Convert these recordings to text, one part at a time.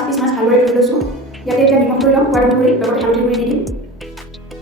5 piece মাছ ভালদৰে ধুই লৈছোঁ। ইয়াতে এতিয়া নিমখ লৈ ল'ম, সোৱাদ অনুসৰি লগতে হালধি গুড়ি দি দিম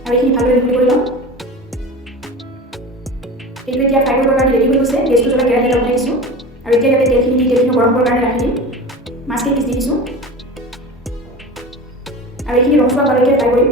আৰু এইখিনি ভালদৰে মিহলি কৰি ল'ম। এইটো এতিয়া ফ্ৰাই কৰিবৰ কাৰণে ৰেডি হৈ গৈছে। গেছটো জ্বলাই কেৰাহী এটা উঠাই দিছোঁ আৰু এতিয়া ইয়াতে তেলখিনি গৰম কৰিবৰ কাৰণে ৰাখি দিম। মাছখিনি পিচ দি দিছোঁ আৰু এইখিনি ৰঙচুৱা হোৱালৈকে ফ্ৰাই কৰিম।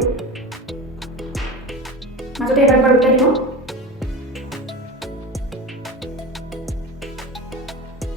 মাজতে এবাৰ উল্টাই দিব।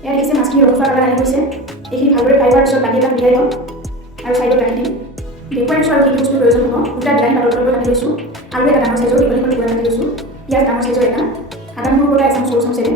ইয়াত দেখিছে মাছখিনি ৰঙচুৱা কালাৰ আহি গৈছে। এইখিনি ভালদৰে ফ্ৰাই হোৱাৰ পিছত বাতি এটা উলিয়াই ল'ম আৰু চাইডত ৰাখি দিম। দেখুৱাই দিছোঁ আৰু কি বস্তুৰ প্ৰয়োজন হ'ব। দুটা বিলাহী পাতল পাতলকৈ কাটি লৈছোঁ, আলু এটা ডাঙৰ চাইজৰ দীঘল দীঘল টুকুৰা কাটি লৈছোঁ, পিঁয়াজ ডাঙৰ চাইজৰ এটা, আদা নহৰু বটা এচামুচ সৰু চামুচেৰে,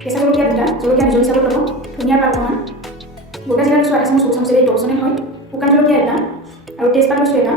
কেঁচা জলকীয়া দুটা, জলকীয়া নিজৰ হিচাপত ল'ব, ধনিয়াৰ পাত অকণমান, গোটা জিৰা লৈছোঁ আধা চামুচ সৰু চামুচেৰে, এইটো অপচনেল হয়, শুকান জলকীয়া এটা আৰু তেজপাত লৈছোঁ এটা,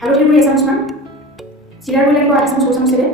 হালধিৰ গুড়ি এচামুচমান, জিৰাৰ গুড়ি লাগিব আধা চামুচ সৰু চামুচেৰে,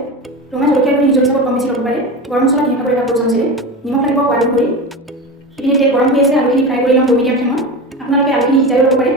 ৰঙা জলকীয়াৰ গুড়ি নিজৰ হিচাপত কম বেছি ল'ব পাৰে, গৰম মছলা 3 কাপ সৰু চামুচেৰে, নিমখ লাগিব সোৱাদ অনুসৰি। এইখিনি তেল গৰম হৈ আছে, আলুখিনি ফ্ৰাই কৰি ল'ম মিডিয়াম ফ্লেমত। আপোনালোকে আলুখিনি সিজাই ল'ব পাৰে।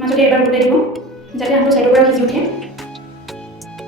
মাজতে এবাৰ উল্টাই দিব যাতে আলুটো চাইডৰ পৰা সিজি উঠে।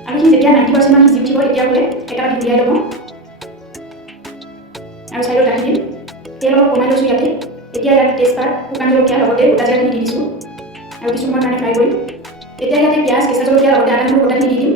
আলুখিনি যেতিয়া 90% মান সিজি উঠিব তেতিয়াহ'লে এটা বাতি উলিয়াই ল'ব আৰু চাইডত ৰাখি দিম। তেল অলপ কমাই লৈছোঁ ইয়াতে। এতিয়া ইয়াত তেজপাত, শুকান জলকীয়া লগতে গোটা জিৰাখিনি দি দিছোঁ আৰু কিছু সময়ৰ কাৰণে ফ্ৰাই কৰিম। এতিয়া ইয়াতে পিঁয়াজ, কেঁচা জলকীয়া লগতে আদা নহৰু বটাখিনি দি দিম।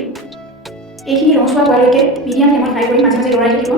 এইখিনি ৰঙচুৱা হোৱালৈকে মিডিয়াম ফ্লেমত ফ্ৰাই কৰি মাজে মাজে লৰাই থাকিব।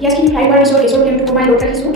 পিঁয়াজখিনি ফ্ৰাই কৰাৰ পিছত গেছৰ ফ্লেমটো কমাই লোত ৰাখিছোঁ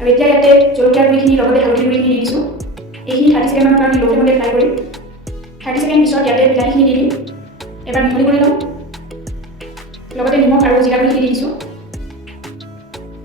আৰু এতিয়া ইয়াতে জলকীয়াৰ গুড়িখিনি লগতে হালধিৰ গুড়িখিনি দি দিছোঁ। এইখিনি 30 ছেকেণ্ডমানৰ কাৰণে ল' ফ্লেমতে ফ্ৰাই কৰিম। 30 ছেকেণ্ড পিছত ইয়াতে বিলাহীখিনি দি দিম, এবাৰ মিহলি কৰি ল'ম, লগতে নিমখ আৰু জিৰা গুড়িখিনি দি দিছোঁ,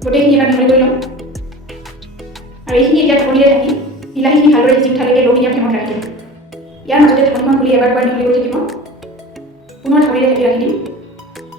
গোটেইখিনি এবাৰ মিহলি কৰি ল'ম আৰু এইখিনি এতিয়া ঢাকনিৰে ঢাকি বিলাহীখিনি ভালদৰে সিজি উঠালৈকে ল' মিডিয়াম ফ্লেমত ৰাখি দিম। ইয়াৰ মাজতে ঢাকনিখন খুলি এবাৰ মিহলি কৰি থাকিব। পুনৰ ঢাকনিৰে ঢাকি ৰাখি দিম।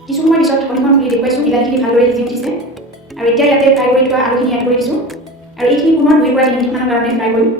কিছু সময় পিছত ঢাকনিখন খুলি দেখুৱাইছোঁ বিলাহীখিনি ভালদৰে সিজি উঠিছে আৰু এতিয়া ইয়াতে ফ্ৰাই কৰি থোৱা আলুখিনি এড কৰি দিছোঁ আৰু এইখিনি পুনৰ 2 পৰা 3 মিনিটমানৰ কাৰণে ফ্ৰাই কৰিম।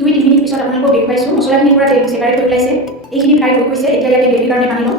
2-3 মিনিট পিছত আপোনালোকক দেখুৱাইছোঁ মছলাখিনিৰ পৰা তেল ছেপাৰেট হৈ ওলাইছে। এইখিনি ফ্ৰাই হৈ গৈছে। এতিয়া ইয়াতে গ্ৰেভিৰ কাৰণে পানী ল'ম।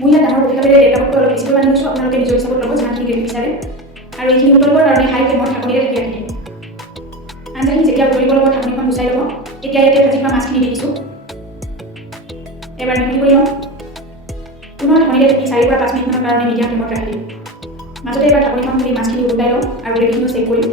মই ইয়াত ডাঙৰ কফি কাপেৰে 1 কাপতকৈ অলপ বেছিকৈ পানী লৈছোঁ। আপোনালোকে নিজৰ হিচাপত ল'ব যিমানখিনি গ্ৰেভি বিচাৰে আৰু এইখিনি উতলিবৰ কাৰণে হাই ফ্লেমত ঢাকনিৰে ঢাকি ৰাখি দিম। আঞ্জাখিনি যেতিয়া উতলিব ল'ব ঢাকনিখন গুচাই ল'ব। এতিয়া ইয়াতে ভাজি থোৱা মাছখিনি দি দিছোঁ, এবাৰ মিহলি কৰি ল'ম। পুনৰ ঢাকনিৰে ঢাকি 4 পৰা 5 মিনিটমানৰ কাৰণে মিডিয়াম ফ্লেমত ৰাখি দিম। মাজতে এবাৰ ঢাকনিখন খুলি মাছখিনি উলটাই ল'ম আৰু গ্ৰেভিখিনি চেক কৰিম।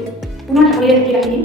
পুনৰ ঢাকনিৰে ঢাকি ৰাখি দিম।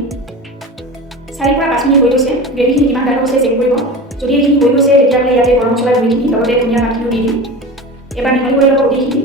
4 পৰা 5 মিনিট হৈ গৈছে। গ্ৰেভিখিনি কিমান গাঢ় হৈছে চেক কৰিব। যদি এইখিনি হৈ গৈছে তেতিয়াহ'লে ইয়াতে গৰম মছলা গুড়িখিনি লগতে ধনিয়া পাতখিনিও দি দিম। এবাৰ মিহলি কৰি ল'ব গোটেইখিনি।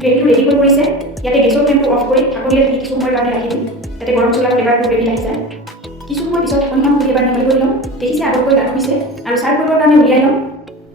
গ্ৰেভিটো ৰেডি হৈ পৰিছে। ইয়াতে গেছৰ ফ্লেমটো অফ কৰি ঢাকনিৰে ঢাকি কিছু সময়ৰ কাৰণে ৰাখি দিম যাতে গৰম মছলাৰ ফ্লেভাৰটো গ্ৰেভিত আহি যায়। কিছু সময় পিছত ঢাকনিখন খুলি এবাৰ মিহলি কৰি ল'ম। দেখিছে আগতকৈ গাঢ় হৈছে আৰু চাৰ্ভ কৰিবৰ কাৰণে উলিয়াই ল'ম।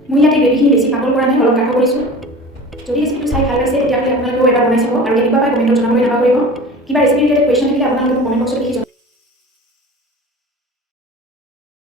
মই ইয়াতে গ্ৰেভিখিনি বেছি পাতল কৰা নাই, অলপ গাঢ় কৰিছোঁ। যদি ৰেচিপিটো চাই ভাল পাইছে তেতিয়াহ'লে আপোনালোকেও এবাৰ বনাই চাব আৰু কেনেকুৱা পায় কমেণ্টত জনাবলৈ নাপাহৰিব। কিবা ৰেচিপি ৰিলেটেড কুৱেশ্যন থাকিলে আপোনালোকে কমেণ্ট বক্সত লিখি জনাব।